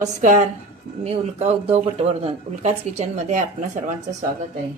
नमस्कार, मी उल्का उद्धव पटवर्धन. उल्काच किचनमध्ये आपणा सर्वांचं स्वागत आहे.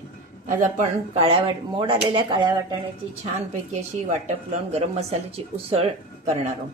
आज आपण मोड आलेल्या काळ्या वाटाण्याची छानपैकी अशी वाटप लावून गरम मसाल्याची उसळ करणार आहोत.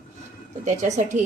तर त्याच्यासाठी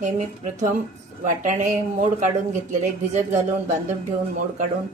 हे मी प्रथम वाटाणे मोड काढून घेतलेले, भिजत घालून बांधून ठेवून मोड काढून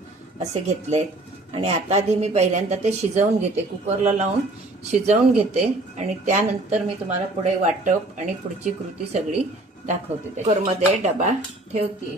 असे घेतले. आणि आता आधी मी पहिल्यांदा ते शिजवून घेते, कुकरला लावून शिजवून घेते आणि त्यानंतर मी तुम्हाला पुढे वाटप आणि पुढची कृती सगळी दाखवते. कुकरमध्ये डबा ठेवते,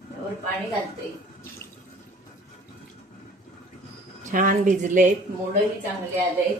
त्यावर पाणी घालते. छान भिजलेत, मोडही चांगले आले.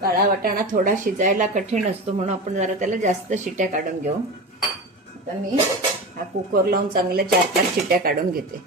काळा वाटाणा थोडा शिजायला कठीण असतो म्हणून आपण जरा त्याला जास्त शिट्या काढून घेऊ. आता मी हा कुकर लावून चांगल्या 4-5 शिट्या काढून घेते.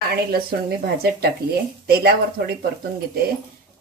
आणि लसूण मी भाजत टाकली आहे, तेलावर थोडी परतून घेते.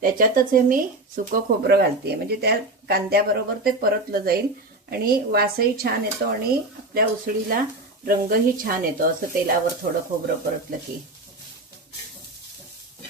त्याच्यातच हे मी सुकं खोबरं घालते, म्हणजे त्या कांद्याबरोबर ते परतलं जाईल आणि वासही छान येतो आणि आपल्या उसळीला रंगही छान येतो. असं तेलावर थोडं खोबरं परतलं की.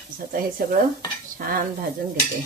असं आता हे सगळं छान भाजून घेते.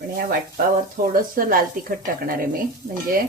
पण या वाटपावर थोडंसं लाल तिखट टाकणार आहे मी, म्हणजे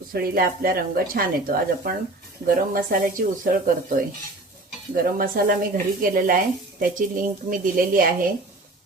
उसळीला आपला रंग छान येतो. आज आपण गरम मसाल्याची उसळ करतोय. गरम मसाला मी घरी केलेला आहे, त्याची लिंक मी दिलेली आहे,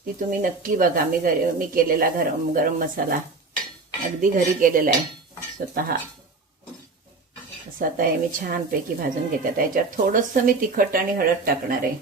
ती तुम्ही नक्की बघा. मी केलेला गरम मसाला अगदी घरी केलेला आहे स्वतः. असं आता हे मी छानपैकी भाजून घेते. त्याच्यात थोडंसं मी तिखट आणि हळद टाकणार आहे.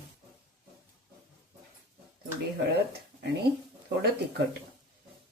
थोडी हळद आणि थोडं तिखट.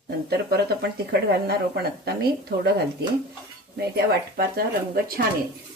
नंतर परत आपण तिखट घालणार आहोत, पण आता मी थोडं घालते, म्हणजे त्या वाटपाचा रंग छान येईल.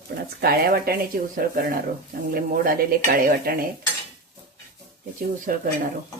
आपण आज काळ्या वाटाण्याची उसळ करणार आहोत. चांगले मोड आलेले काळे वाटाणे आहेत, त्याची उसळ करणार आहोत.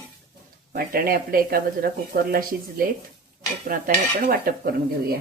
वाटाणे आपले एका बाजूला कुकरला शिजलेत, तर आता हे पण वाटप करून घेऊया.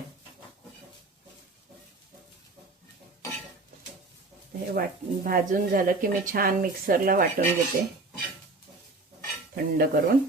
हे भाजून झालं की मी छान मिक्सरला वाटून घेते, थंड करून.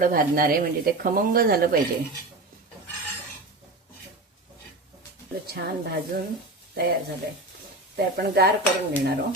भाजणार आहे म्हणजे ते खमंग झालं पाहिजे. छान भाजून तयार झालंय. ते आपण गार करून घेणार आहोत.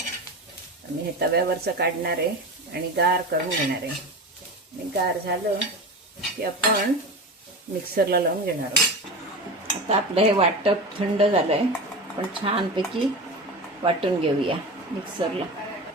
मी हे तव्यावरचं काढणार आहे आणि गार करून घेणार आहे. आणि गार झालं की आपण मिक्सरला लावून घेणार आहोत. आता आपलं हे वाटप थंड झालंय, आपण छानपैकी वाटून घेऊया मिक्सरला.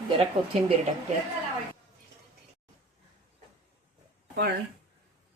जरा कोथिंबीर टाकूयात. आपण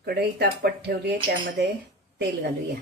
कढई तापत ठेवली आहे, त्यामध्ये तेल घालूया.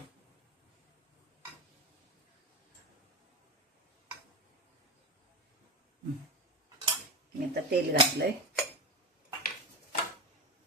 मी आता तेल घातलंय.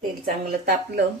तेल चांगलं तापलं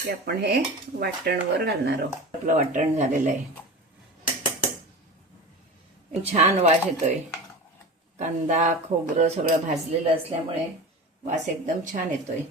की आपण हे वाटणवर घालणार आहोत. आपलं वाटण झालेलं आहे, छान वास येतोय. कांदा खोबरं सगळं भाजलेलं असल्यामुळे वास एकदम छान येतोय.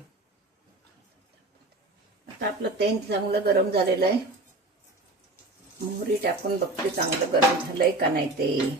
आता आपलं तेल चांगलं गरम झालेलं आहे. मोहरी टाकून बघते चांगलं गरम झालंय का नाही ते.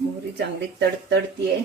मोहरी चांगली तडतडतीये.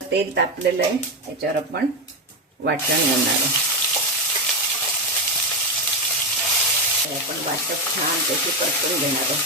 तेल तापलेलं आहे, त्याच्यावर आपण वाटण घालणार आहोत. आपण वाटप छान त्याची परतून घेणार आहोत.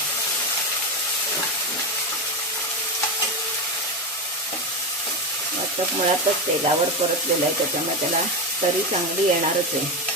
वाटप मुळातच तेलावर परतलेलं आहे, त्याच्यामुळे त्याला तरी चांगली येणारच आहे.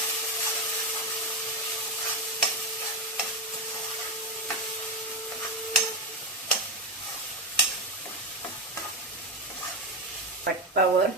वाटपावर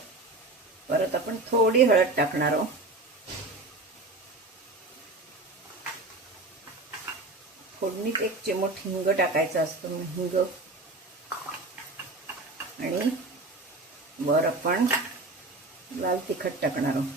परत आपण थोडी हळद टाकणार आहोत. फोडणीत 1 चिमूट हिंग टाकायचा असतो, हिंग. आणि वर आपण लाल तिखट टाकणार आहोत.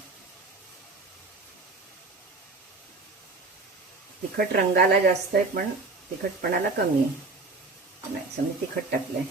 तिखट रंगाला जास्त आहे, पण तिखटपणाला कमी आहे. नाही, मी तिखट टाकलंय.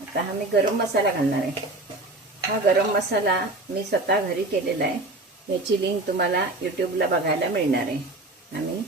आता हा मी गरम मसाला घालणार आहे. हा गरम मसाला मी स्वतः घरी केलेला आहे. याची लिंक तुम्हाला यूट्यूबला बघायला मिळणार आहे. आम्ही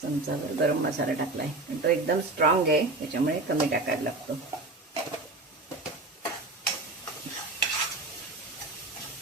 चमचाभर गरम मसाला टाकला आहे, पण तो एकदम स्ट्रॉंग आहे, त्याच्यामुळे कमी टाकायला लागतो.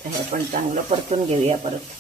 हे आपण चांगलं परतून घेऊया परत.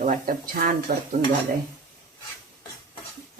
आपलं वाटप छान परतून झालंय.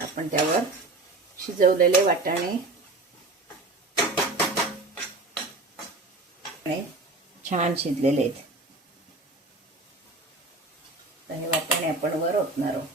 आपण त्यावर शिजवलेले वाटाणे छान शिजलेले आहेत. तर हे वाटाणे आपण वर ओतणार आहोत.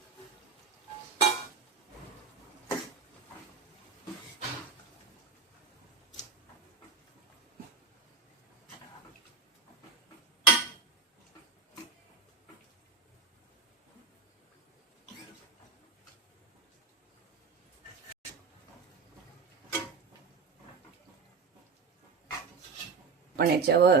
पण याच्यावर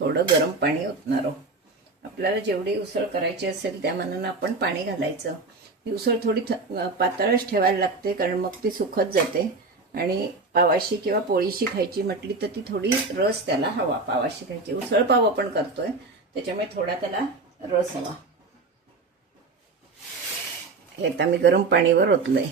थोडं गरम पाणी ओतणार आहोत. आपल्याला जेवढी उसळ करायची असेल त्या मानानं आपण पाणी घालायचं. ही उसळ थोडी पातळच ठेवायला लागते, कारण मग ती सुकत जाते. आणि पावाशी किंवा पोळीशी खायची म्हटली तर ती थोडी रस त्याला हवा. पावाशी खायची उसळ पाव आपण करतोय त्याच्यामुळे थोडा त्याला रस हवा. हे आता मी गरम पाणीवर ओतलंय,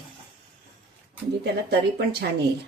म्हणजे त्याला तरी पण छान येईल.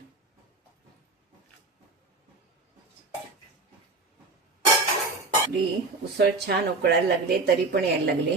आपली उसळ छान उकळायला लागली, तरी पण यायला लागले.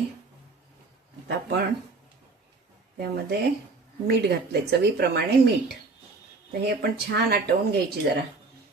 आता आपण त्यामध्ये मीठ घातलंय, चवीप्रमाणे मीठ. तर हे आपण छान आटवून घ्यायची जरा,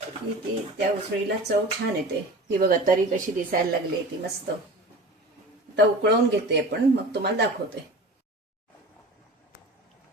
की ती त्या उसळीला चव छान येते. ही बघा तरी कशी दिसायला लागली ती मस्त. आता उकळवून घेते आपण, मग तुम्हाला दाखवते.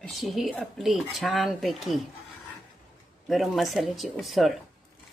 अशी ही आपली छानपैकी गरम मसाल्याची उसळ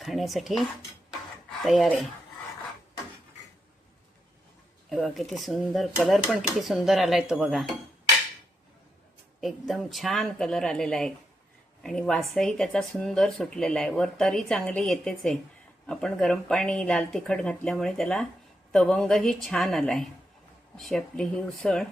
खाण्यासाठी तयार आहे. बघा किती सुंदर, कलर पण किती सुंदर आलाय तो बघा. एकदम छान कलर आलेला आहे आणि वासही त्याचा सुंदर सुटलेला आहे. वर तरी चांगली येतेच आहे. आपण गरम पाणी लाल तिखट घातल्यामुळे त्याला तवंगही छान आलाय. अशी आपली ही उसळ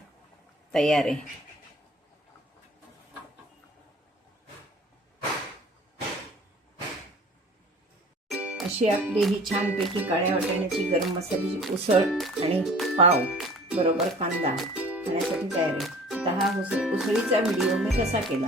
तयार आहे. अशी आपली ही छानपैकी काळ्या वाटाण्याची गरम मसाल्याची उसळ आणि पाव बरोबर कांदा खाण्यासाठी तयार आहे. आता हा उसळीचा व्हिडिओ मी कसा केला,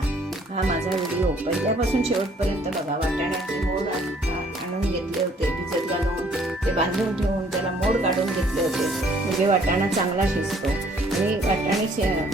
हा माझा व्हिडिओ पहिल्यापासून शेवटपर्यंत बघा. वाटाण्याचे मोड आणून घेतले होते, भिजत घालून ते बांधून ठेवून त्याला मोड काढून घेतले होते, म्हणजे वाटाणा चांगला शिजतो. आणि वाटाणे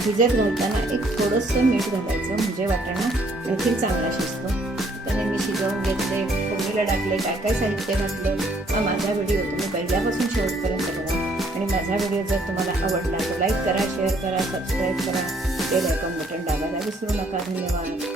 भिजत घालताना एक थोडंसं मीठ घालायचं, म्हणजे वाटाणा आणखी चांगला शिजतो. त्याने मी शिजवून घेतले, फोडणीला टाकले, काय काय साहित्य घातलं. हा माझा व्हिडिओ तुम्ही पहिल्यापासून शेवटपर्यंत बघा. आणि माझा व्हिडिओ जर तुम्हाला आवडला तर लाईक करा, शेअर करा, सबस्क्राईब करा, बेल आयकॉन बटन दाबायला विसरू नका. धन्यवाद.